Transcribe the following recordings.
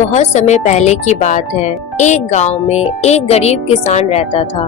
बहुत समय पहले की बात है। एक गांव में एक गरीब किसान रहता था।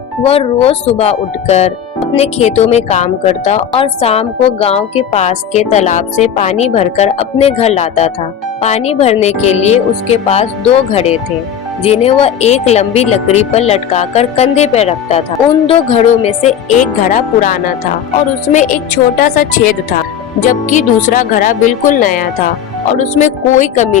वह रोज सुबह उठकर अपने खेतों में काम करता और शाम को गांव के पास के तालाब से पानी भरकर अपने घर लाता था। पानी भरने के लिए उसके पास 2 घड़े थे, जिन्हें वह एक लंबी लकड़ी पर लटकाकर कंधे पर रखता था। उन 2 घड़ों में से एक घड़ा पुराना था और उसमें एक छोटा सा छेद था, जबकि दूसरा घड़ा बिल्कुल नया था और उसमें कोई कमी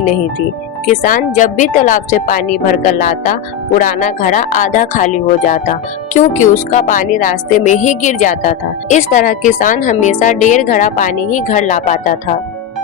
नहीं थी। किसान जब भी तालाब से पानी भरकर लाता, पुराना घड़ा आधा खाली हो जाता, क्योंकि उसका पानी रास्ते में ही गिर जाता था। इस तरह किसान हमेशा 1.5 घड़ा पानी ही घर ला पाता था।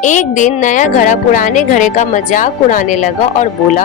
एक दिन नया घड़ा पुराने घड़े का मजाक उड़ाने लगा और बोला,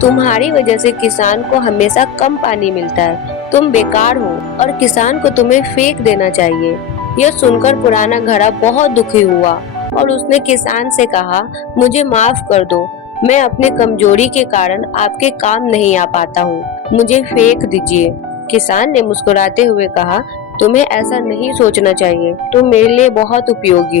तुम्हारी वजह से किसान को हमेशा कम पानी मिलता है, तुम बेकार हो और किसान को तुम्हें फेंक देना चाहिए। यह सुनकर पुराना घड़ा बहुत दुखी हुआ और उसने किसान से कहा, मुझे माफ कर दो, मैं अपने कमजोरी के कारण आपके काम नहीं आ पाता हूँ, मुझे फेंक दीजिए। किसान ने मुस्कुराते हुए कहा, तुम्हें ऐसा नहीं सोचना चाहिए, तुम मेरे लिए बहुत उपयोगी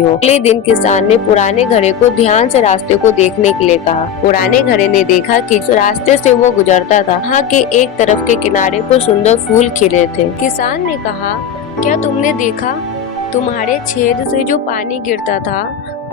हो। अगले दिन किसान ने पुराने घड़े को ध्यान से रास्ते को देखने के लिए कहा। पुराने घड़े ने देखा कि रास्ते से वो गुजरता था, वहाँ के एक तरफ के किनारे पर सुंदर फूल खिले थे। किसान ने कहा, क्या तुमने देखा, तुम्हारे छेद से जो पानी गिरता था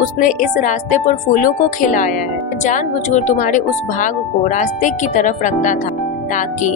उसने इस रास्ते पर फूलों को खिलाया है। जानबूझकर तुम्हारे उस भाग को रास्ते की तरफ रखता था ताकि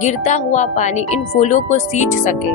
गिरता हुआ पानी इन फूलों को सींच सके।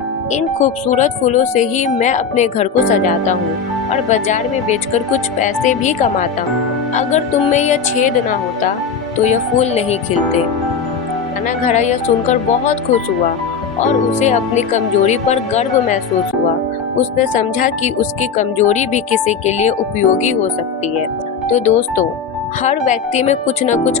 इन खूबसूरत फूलों से ही मैं अपने घर को सजाता हूँ और बाजार में बेचकर कुछ पैसे भी कमाता हूँ। अगर तुम में यह छेद ना होता तो यह फूल नहीं खिलते। पुराना घड़ा यह सुनकर बहुत खुश हुआ और उसे अपनी कमजोरी पर गर्व महसूस हुआ। उसने समझा कि उसकी कमजोरी भी किसी के लिए उपयोगी हो सकती है। तो दोस्तों, हर व्यक्ति में कुछ न कुछ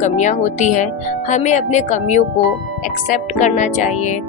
कमियां होती है। हमें अपने कमियों को एक्सेप्ट करना चाहिए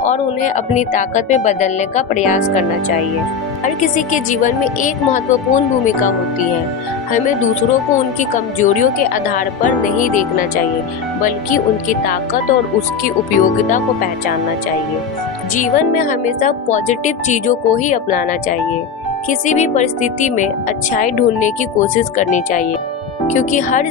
और उन्हें अपनी ताकत में बदलने का प्रयास करना चाहिए। हर किसी के जीवन में एक महत्वपूर्ण भूमिका होती है। हमें दूसरों को उनकी कमजोरियों के आधार पर नहीं देखना चाहिए, बल्कि उनकी ताकत और उसकी उपयोगिता को पहचानना चाहिए। जीवन में हमेशा पॉजिटिव चीजों को ही अपनाना चाहिए। किसी भी परिस्थिति में अच्छाई ढूंढने की कोशिश करनी चाहिए, क्योंकि हर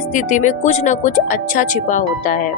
स्थिति में कुछ न कुछ अच्छा छिपा होता है।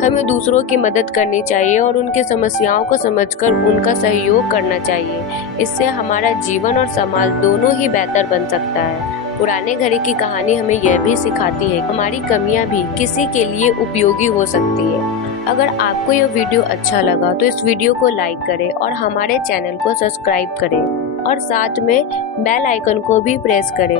हमें दूसरों की मदद करनी चाहिए और उनकी समस्याओं को समझकर उनका सहयोग करना चाहिए। इससे हमारा जीवन और समाज दोनों ही बेहतर बन सकता है। पुराने घड़े की कहानी हमें यह भी सिखाती है, हमारी कमियां भी किसी के लिए उपयोगी हो सकती है। अगर आपको यह वीडियो अच्छा लगा तो इस वीडियो को लाइक करें और हमारे चैनल को सब्सक्राइब करें और साथ में बेल आइकन को भी प्रेस करें,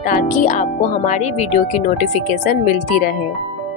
ताकि आपको हमारी वीडियो की नोटिफिकेशन मिलती रहे।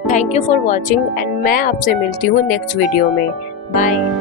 Thank you for watching and मैं आपसे मिलती हूँ नेक्स्ट वीडियो में। बाय।